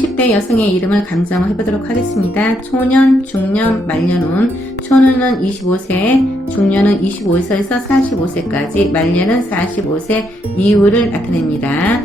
30대 여성의 이름을 감정해 보도록 하겠습니다. 초년, 중년, 말년운. 초년은 25세, 중년은 25세에서 45세까지, 말년은 45세 이후를 나타냅니다.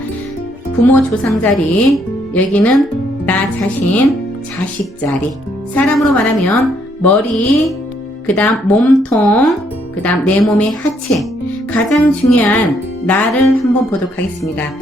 부모 조상 자리, 여기는 나 자신, 자식 자리. 사람으로 말하면 머리, 그 다음 몸통, 그 다음 내 몸의 하체. 가장 중요한 나를 한번 보도록 하겠습니다.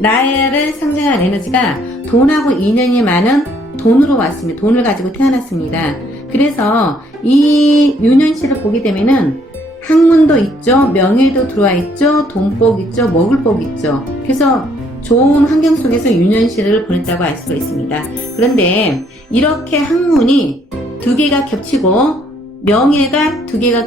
나를 상징하는 에너지가 돈하고 인연이 많은 돈으로 왔습니다. 돈을 가지고 태어났습니다. 그래서 이 윤현씨를 보게 되면은 학문도 있죠, 명예도 들어와 있죠, 돈복 있죠, 먹을 복 있죠. 그래서 좋은 환경 속에서 윤현씨를 보냈다고 알 수가 있습니다. 그런데 이렇게 학문이 두 개가 겹치고 명예가 두 개가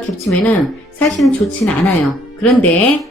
겹치면은 사실은 좋지는 않아요. 그런데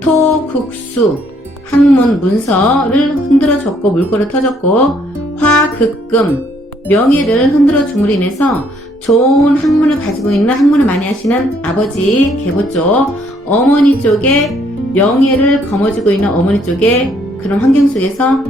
토, 국수, 학문, 문서를 흔들어 줬고 물꼬를 터졌고 화, 극금, 명예를 흔들어 줌으로 인해서 좋은 학문을 가지고 있는, 학문을 많이 하시는 아버지 계보 쪽, 어머니 쪽에 명예를 거머쥐고 있는 어머니 쪽에 그런 환경 속에서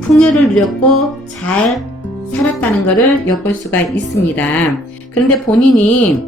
풍요를 누렸고 잘 살았다는 것을 엿볼 수가 있습니다. 그런데 본인이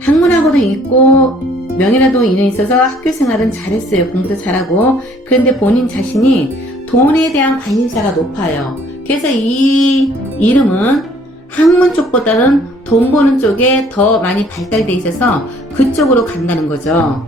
학문하고도 있고 명예라도 인연이 있어서 학교 생활은 잘했어요. 공부도 잘하고. 그런데 본인 자신이 돈에 대한 관심사가 높아요. 그래서 이 이름은 학문 쪽보다는 돈 버는 쪽에 더 많이 발달돼 있어서 그쪽으로 간다는 거죠.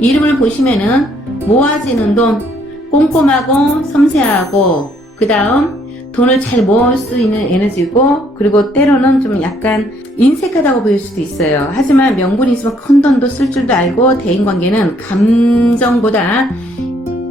이름을 보시면은 모아지는 돈, 꼼꼼하고 섬세하고, 그 다음 돈을 잘 모을 수 있는 에너지고, 그리고 때로는 좀 약간 인색하다고 보일 수도 있어요. 하지만 명분이 있으면 큰 돈도 쓸 줄도 알고, 대인관계는 감정보다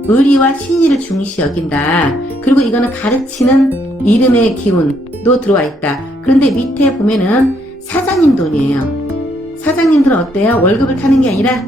의리와 신의를 중시 여긴다. 그리고 이거는 가르치는 이름의 기운도 들어와 있다. 그런데 밑에 보면은 사장님 돈이에요. 사장님들은 어때요? 월급을 타는 게 아니라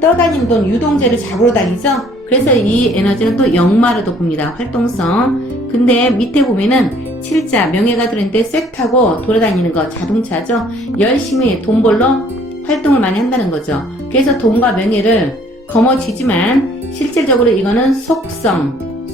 떠다니는 돈, 유동재를 잡으러 다니죠? 그래서 이 에너지는 또 역마로도 봅니다. 활동성. 근데 밑에 보면은 칠자, 명예가 들어있는데 쇠 타고 돌아다니는 거, 자동차죠? 열심히 돈 벌러 활동을 많이 한다는 거죠. 그래서 돈과 명예를 거머쥐지만 실질적으로 이거는 속성,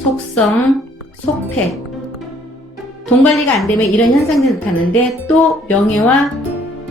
속패. 돈 관리가 안 되면 이런 현상들이 나타나는데 또 명예와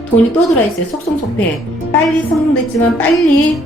돈이 또 들어있어요. 속성속패. 빨리 성공됐지만 빨리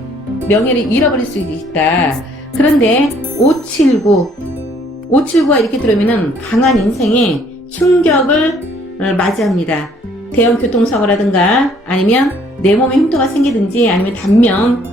명예를 잃어버릴 수 있다. 그런데 579가 이렇게 들어오면은 강한 인생의 충격을 맞이합니다. 대형 교통사고라든가 아니면 내 몸에 흉터가 생기든지 아니면 단명,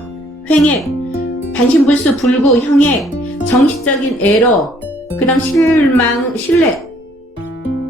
횡액, 반신불수, 불구, 형액, 정신적인 에러, 그 다음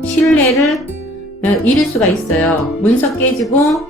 신뢰를 잃을 수가 있어요. 문서 깨지고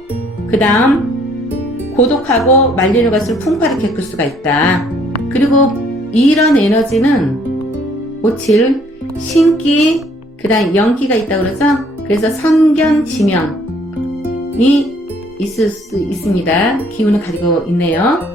그 다음 고독하고 말년을 갈수록 풍파를 겪을 수가 있다. 그리고 이런 에너지는 57 신기, 그 다음 영기가 있다고 그러죠. 그래서 선견지명이 있을 수 있습니다. 기운을 가지고 있네요.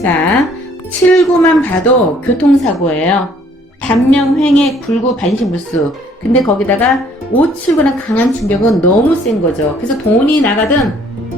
자, 79만 봐도 교통사고예요. 단명, 횡액, 불구, 반신불수. 근데 거기다가 579는 강한 충격은 너무 센 거죠. 그래서 돈이 나가든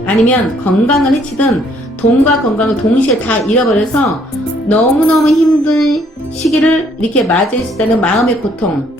아니면 건강을 해치든 돈과 건강을 동시에 다 잃어버려서 너무너무 힘든 시기를 이렇게 맞이할 수 있다는 마음의 고통.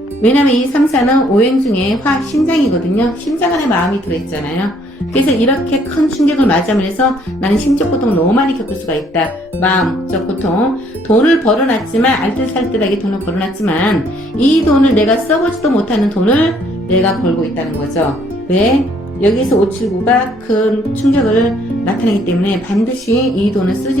왜냐면 이 상사는 오행 중에 신장이거든요. 심장 안에 마음이 들어있잖아요. 그래서 이렇게 큰 충격을 맞이하면서 나는 심적 고통을 너무 많이 겪을 수가 있다. 마음적 고통. 돈을 벌어놨지만, 알뜰살뜰하게 돈을 벌어놨지만 이 돈을 내가 써보지도 못하는 돈을 내가 벌고 있다는 거죠. 왜? 여기서 579가 큰 충격을 나타내기 때문에 반드시 이 돈을 쓰지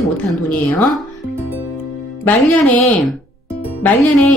못하는 돈이에요. 말년에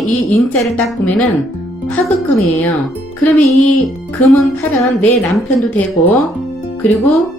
이 인자를 딱 보면은 화극금이에요. 그러면 이 금은 팔은 내 남편도 되고, 그리고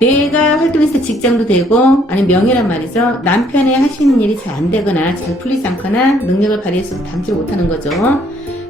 내가 활동했을 때 직장도 되고, 아니면 명예란 말이죠. 남편이 하시는 일이 잘 안 되거나 잘 풀리지 않거나 능력을 발휘해서 담지 못하는 거죠.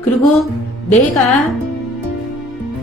그리고 내가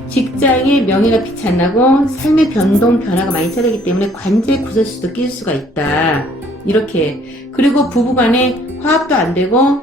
직장의 명예가 빛이 안 나고 삶의 변화가 많이 차리기 때문에 관제 구설수도 낄 수가 있다. 이렇게. 그리고 부부간에 화합도 안 되고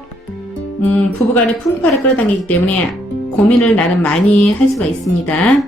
부부간에 풍파를 끌어당기기 때문에 고민을 나는 많이 할 수가 있습니다.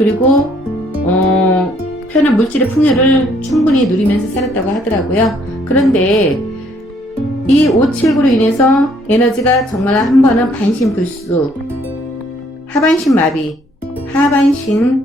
그리고 편한 물질의 풍요를 충분히 누리면서 살았다고 하더라고요. 그런데 이 579로 인해서 에너지가 정말 한 번은 반신불수, 하반신 마비, 하반신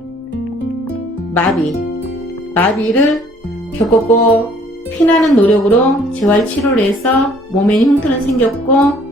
마비를 겪었고, 피나는 노력으로 재활 치료를 해서 몸에 흉터는 생겼고,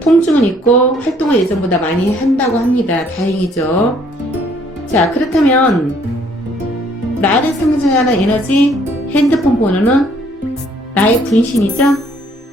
통증은 있고 활동을 예전보다 많이 한다고 합니다. 다행이죠. 자, 그렇다면 나를 상징하는 에너지 핸드폰 번호는 나의 분신이죠.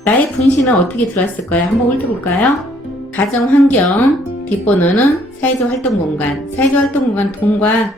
나의 분신은 어떻게 들어왔을까요? 한번 훑어볼까요? 가정환경, 뒷번호는 사회적 활동 공간. 사회적 활동 공간, 돈과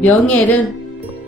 명예를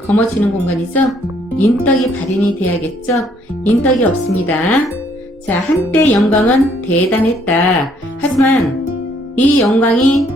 거머쥐는 공간이죠. 인덕이 발현이 돼야겠죠. 인덕이 없습니다. 자, 한때 영광은 대단했다. 하지만 이 영광이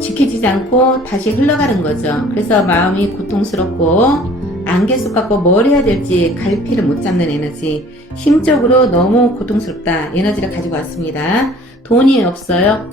지켜지지 않고 다시 흘러가는 거죠. 그래서 마음이 고통스럽고 안개 속 같고 뭘 해야 될지 갈피를 못 잡는 에너지, 심적으로 너무 고통스럽다 에너지를 가지고 왔습니다. 돈이 없어요.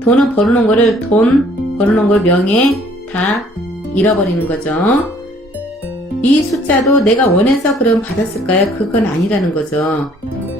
돈은 벌어놓은 걸 명예 다 잃어버리는 거죠. 이 숫자도 내가 원해서 그럼 받았을까요? 그건 아니라는 거죠.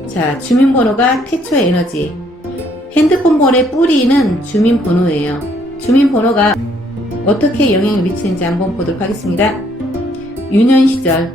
자, 주민번호가 태초의 에너지. 핸드폰 번호의 뿌리는 주민번호예요. 주민번호가 어떻게 영향을 미치는지 한번 보도록 하겠습니다. 유년시절은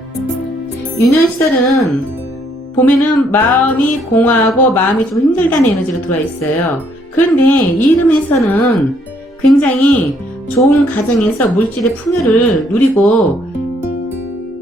보면은 마음이 공허하고 마음이 좀 힘들다는 에너지로 들어와 있어요. 그런데 이 이름에서는 굉장히 좋은 가정에서 물질의 풍요를 누리고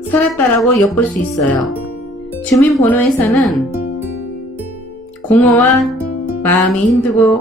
살았다라고 엿볼 수 있어요. 주민번호에서는 공허와 마음이 힘들고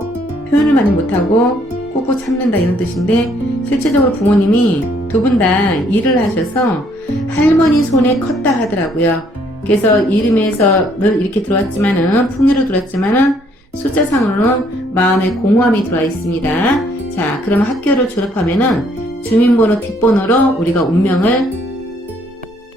표현을 많이 못하고 꾹꾹 참는다 이런 뜻인데, 실제적으로 부모님이 두 분 다 일을 하셔서 할머니 손에 컸다 하더라고요. 그래서 이름에서는 이렇게 들어왔지만은 풍요로 들어왔지만은 숫자상으로는 마음에 공허함이 들어와 있습니다. 자, 그러면 학교를 졸업하면은 주민번호 뒷번호로 우리가 운명을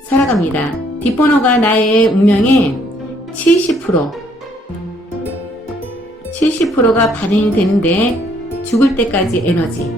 살아갑니다. 뒷번호가 나의 운명의 70%가 발현이 되는데, 죽을 때까지 에너지.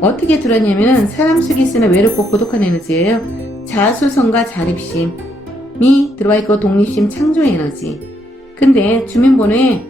어떻게 들었냐면은 사람 속에 있으나 외롭고 고독한 에너지예요. 자수성가 자립심이 들어와 있고 독립심 창조의 에너지. 근데 주민번호에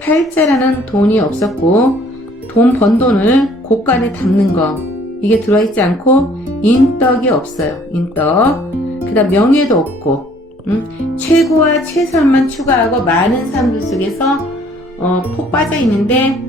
팔자라는 돈이 없었고, 번 돈을 곳간에 담는 거, 이게 들어와 있지 않고 인덕이 없어요. 인덕. 그 다음 명예도 없고, 최고와 최선만 추구하고 많은 사람들 속에서 폭 빠져 있는데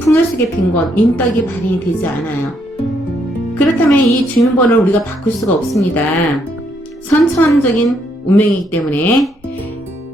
풍요 속의 빈곤, 인덕이 발현이 되지 않아요. 그렇다면 이 주민번호를 우리가 바꿀 수가 없습니다. 선천적인 운명이기 때문에.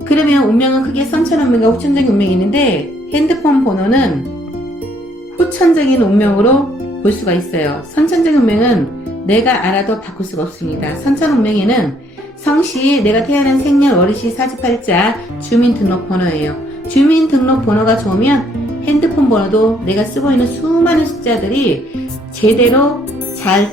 그러면 운명은 크게 선천 운명과 후천적인 운명이 있는데, 핸드폰 번호는 후천적인 운명으로 볼 수가 있어요. 선천적인 운명은 내가 알아도 바꿀 수가 없습니다. 선천 운명에는 성시, 내가 태어난 생년 월일시 사주팔자, 주민등록번호예요. 주민등록번호가 좋으면 핸드폰 번호도 내가 쓰고 있는 수많은 숫자들이 제대로 잘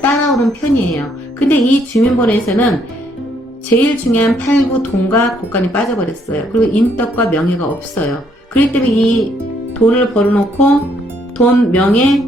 따라오는 편이에요. 근데 이 주민번호에서는 제일 중요한 8, 9, 돈과 곳간이 빠져버렸어요. 그리고 인덕과 명예가 없어요. 그렇기 때문에 이 돈을 벌어놓고 돈, 명예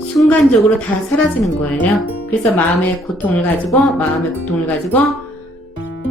순간적으로 다 사라지는 거예요. 그래서 마음의 고통을 가지고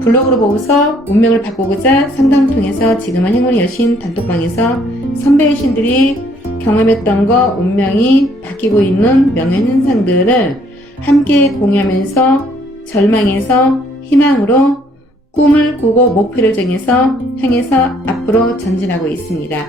블로그로 보고서 운명을 바꾸고자 상담을 통해서 지금은 행운의 여신 단톡방에서 선배 여신들이 경험했던 거, 운명이 바뀌고 있는 명예 현상들을 함께 공유하면서 절망에서 희망으로 꿈을 꾸고 목표를 정해서 향해서 앞으로 전진하고 있습니다.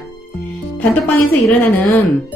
단톡방에서 일어나는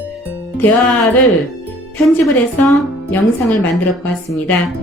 대화를 편집을 해서 영상을 만들어 보았습니다.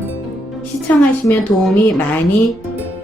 시청하시면 도움이 많이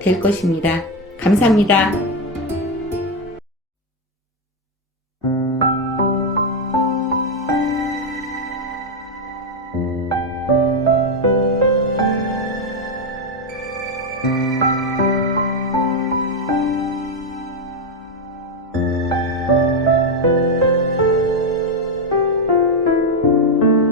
될 것입니다. 감사합니다.